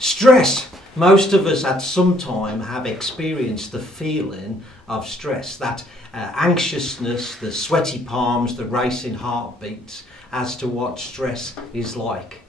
Stress. Most of us at some time have experienced the feeling of stress, that anxiousness, the sweaty palms, the racing heartbeats as to what stress is like.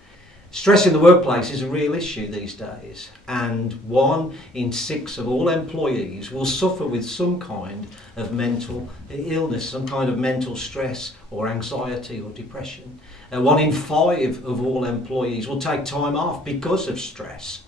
Stress in the workplace is a real issue these days, and 1 in 6 of all employees will suffer with some kind of mental illness, some kind of mental stress or anxiety or depression. 1 in 5 of all employees will take time off because of stress.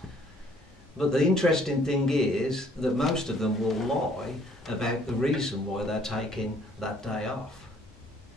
But the interesting thing is that most of them will lie about the reason why they're taking that day off.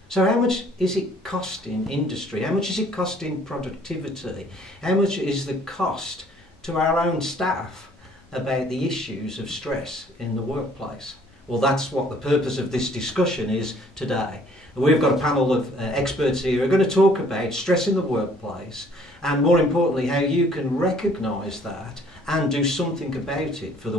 So how much is it costing industry? How much is it costing productivity? How much is the cost to our own staff about the issues of stress in the workplace? Well, that's what the purpose of this discussion is today. We've got a panel of experts here who are going to talk about stress in the workplace and, more importantly, how you can recognise that and do something about it for the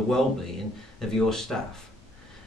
well-being of your staff.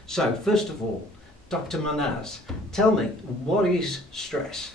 So, first of all, Dr. Mahnaz, tell me, what is stress?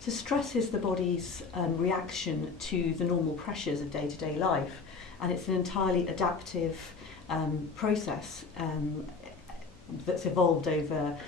So stress is the body's reaction to the normal pressures of day-to-day life, and it's an entirely adaptive process that's evolved over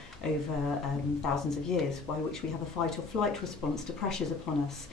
thousands of years, by which we have a fight or flight response to pressures upon us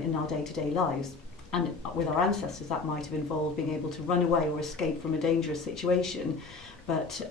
in our day-to-day lives. And with our ancestors, that might have involved being able to run away or escape from a dangerous situation. But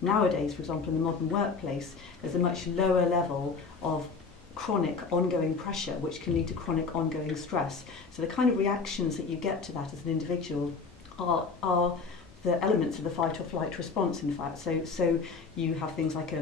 nowadays, for example, in the modern workplace, there's a much lower level of chronic ongoing pressure, which can lead to chronic ongoing stress. So the kind of reactions that you get to that as an individual are the elements of the fight or flight response, in fact. So you have things like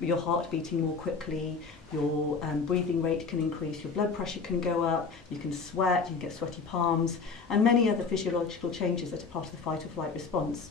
your heart beating more quickly, your breathing rate can increase, your blood pressure can go up, you can sweat, you can get sweaty palms, and many other physiological changes that are part of the fight or flight response.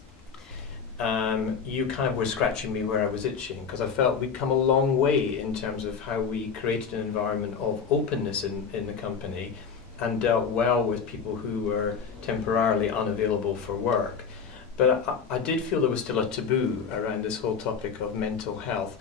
You kind of were scratching me where I was itching, because I felt we'd come a long way in terms of how we created an environment of openness in the company and dealt well with people who were temporarily unavailable for work. But I did feel there was still a taboo around this whole topic of mental health.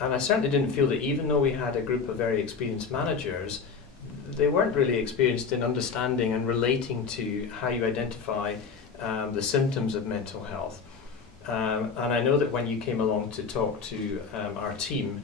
And I certainly didn't feel that, even though we had a group of very experienced managers, they weren't really experienced in understanding and relating to how you identify the symptoms of mental health. And I know that when you came along to talk to our team,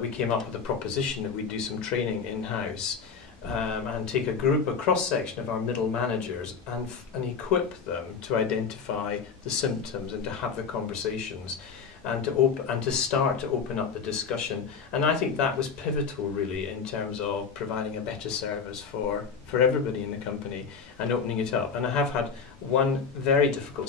we came up with a proposition that we'd do some training in-house and take a cross-section of our middle managers and equip them to identify the symptoms and to have the conversations and to start to open up the discussion. And I think that was pivotal, really, in terms of providing a better service for everybody in the company and opening it up. And I have had one very difficult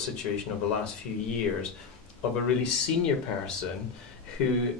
situation over the last few years of a really senior person who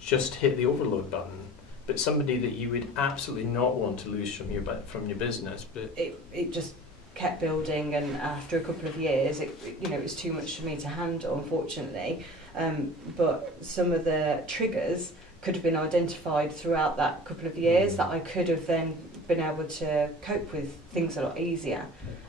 just hit the overload button, but somebody that you would absolutely not want to lose from your business. But it just kept building, and after a couple of years, it was too much for me to handle, unfortunately. But some of the triggers could have been identified throughout that couple of years that I could have then been able to cope with things a lot easier.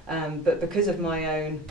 But because of my own,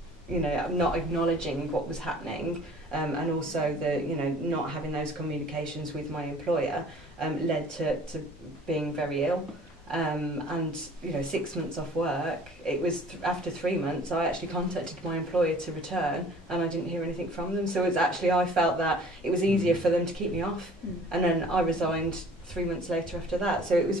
not acknowledging what was happening, and also the, not having those communications with my employer, led to being very ill. And 6 months off work, it was after 3 months I actually contacted my employer to return, and I didn't hear anything from them. So it's actually, I felt that it was easier for them to keep me off, and then I resigned 3 months later after that. So it was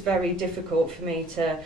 very difficult for me to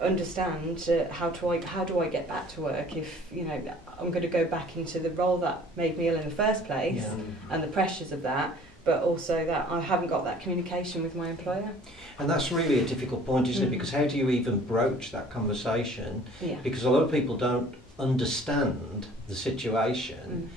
understand how do I get back to work if I'm going to go back into the role that made me ill in the first place, and the pressures of that, but also that I haven't got that communication with my employer. And that's really a difficult point, isn't it? Because how do you even broach that conversation? Yeah. Because a lot of people don't understand the situation,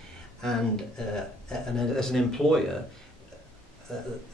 and as an employer,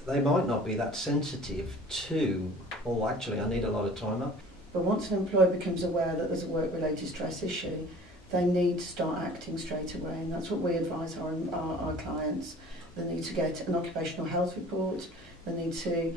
they might not be that sensitive to, oh, actually, I need a lot of time up. But once an employer becomes aware that there's a work-related stress issue, they need to start acting straight away, and that's what we advise our clients. They need to get an occupational health report, they need to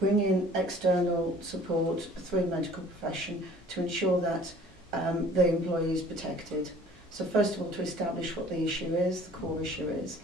bring in external support through the medical profession to ensure that the employee is protected. So first of all, to establish what the issue is, the core issue is.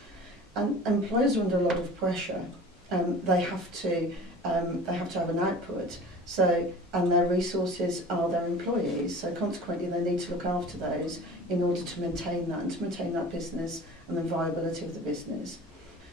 And employers are under a lot of pressure. They have to they have to have an output. So, and their resources are their employees, so consequently they need to look after those in order to maintain that and to maintain that business and the viability of the business.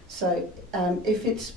So if it's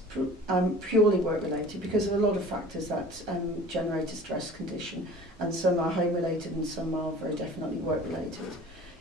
purely work related, because there are a lot of factors that generate a stress condition, and some are home related and some are very definitely work related.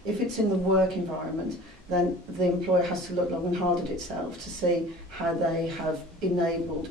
If it's in the work environment, then the employer has to look long and hard at itself to see how they have enabled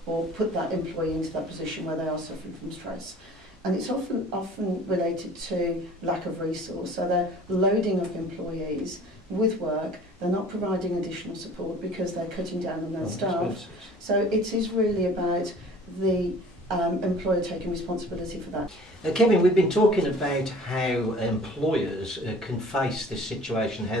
or put that employee into that position where they are suffering from stress. And it's often related to lack of resource. So they're loading up employees with work, they're not providing additional support because they're cutting down on their staff. So it is really about the employer taking responsibility for that. Kevin, we've been talking about how employers can face this situation, how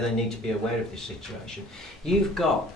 they need to be aware of this situation. You've got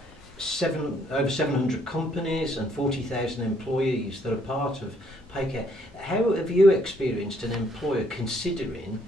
over 700 companies and 40,000 employees that are part of Paycare. How have you experienced an employer considering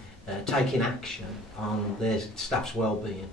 taking action on their staff's well-being?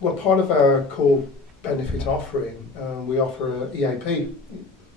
Well, part of our core benefit offering, we offer an EAP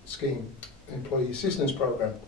scheme, Employee Assistance Programme.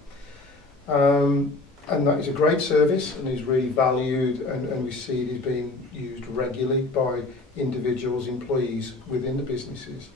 And that is a great service and is really valued, and we see it is being used regularly by individuals, employees within the businesses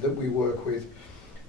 that we work with.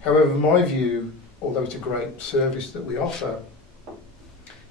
However, my view, although it's a great service that we offer,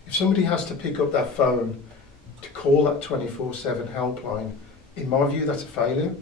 if somebody has to pick up that phone to call that 24/7 helpline, in my view that's a failure.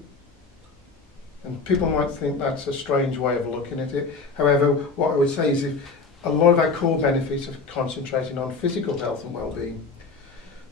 And people might think that's a strange way of looking at it. However, what I would say is if a lot of our core benefits are concentrating on physical health and well-being.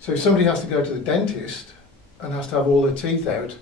So if somebody has to go to the dentist and has to have all their teeth out,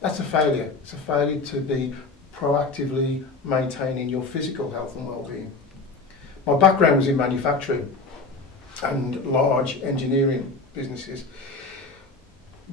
that's a failure. It's a failure to be proactively maintaining your physical health and well-being. My background was in manufacturing and large engineering businesses.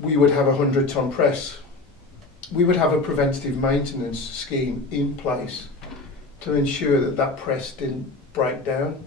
We would have a 100-ton press. We would have a preventative maintenance scheme in place to ensure that that press didn't break down.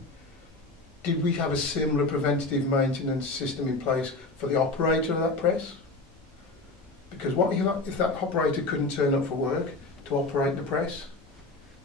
Did we have a similar preventative maintenance system in place for the operator of that press? Because what if that operator couldn't turn up for work to operate the press?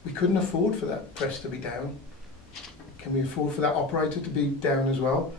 We couldn't afford for that press to be down. Can we afford for that operator to be down as well?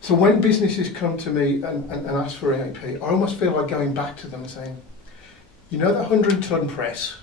So when businesses come to me and ask for EAP, I almost feel like going back to them and saying, you know that 100-ton press,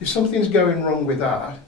if something's going wrong with that,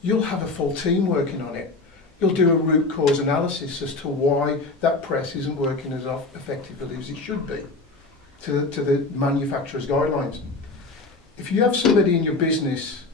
you'll have a full team working on it. You'll do a root cause analysis as to why that press isn't working as effectively as it should be to the manufacturer's guidelines. If you have somebody in your business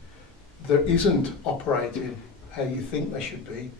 that isn't operating how you think they should be,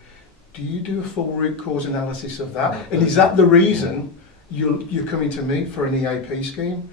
do you do a full root cause analysis of that? And is that the reason you're coming to me for an EAP scheme?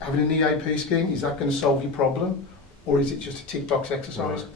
Having an EAP scheme, is that going to solve your problem? Or is it just a tick box exercise? Right.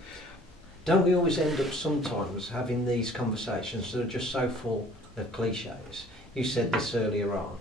Don't we always end up sometimes having these conversations that are just so full of cliches? You said this earlier on.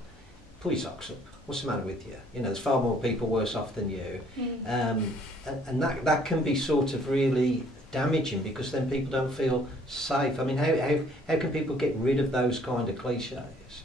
Pull your socks up. What's the matter with you? You know, there's far more people worse off than you. And that can be sort of really damaging because then people don't feel safe. I mean, how can people get rid of those kind of cliches?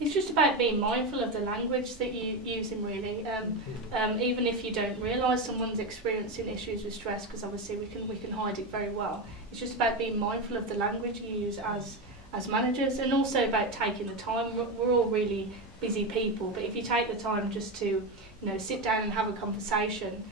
It's just about being mindful of the language that you're using, really. Even if you don't realise someone's experiencing issues with stress, because obviously we can hide it very well. It's just about being mindful of the language you use as managers, and also about taking the time. We're all really busy people, but if you take the time just to, sit down and have a conversation,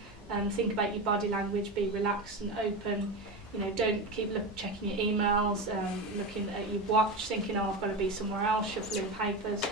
think about your body language, be relaxed and open. Don't keep checking your emails, looking at your watch, thinking, oh, I've got to be somewhere else, shuffling papers.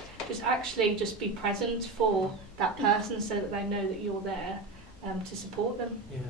Just be present for that person so that they know that you're there to support them. Yeah.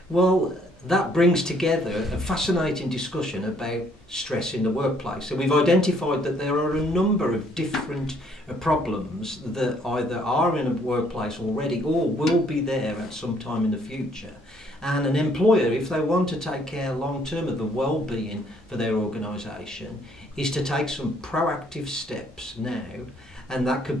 Well, that brings together a fascinating discussion about stress in the workplace. So we've identified that there are a number of different problems that either are in a workplace already or will be there at some time in the future. And an employer, if they want to take care long term of the well-being for their organisation, is to take some proactive steps now, and that could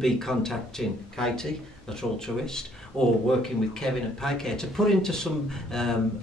be contacting Katie at Altruist or working with Kevin at Paycare to put into some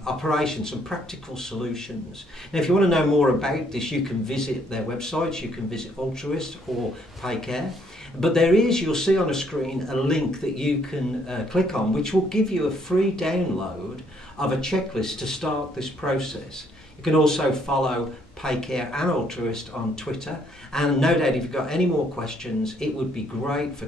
operations, some practical solutions. Now, if you want to know more about this, you can visit their websites, you can visit Altruist or Paycare. But there is, you'll see on a screen, a link that you can click on, which will give you a free download of a checklist to start this process. You can also follow Paycare and Altruist on Twitter, and no doubt if you've got any more questions, it would be great for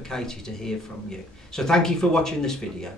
Katie to hear from you. So thank you for watching this video.